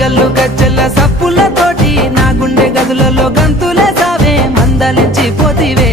గల్లు గజ్జల్ల సప్పులతోటి నా గుండె గదులలో గంతులే సావే మందలించి పోతివే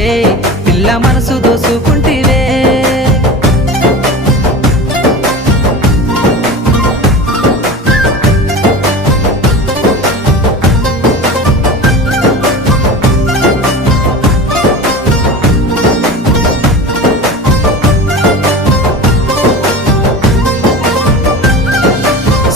పిల్ల మనసు దోసుకుంటే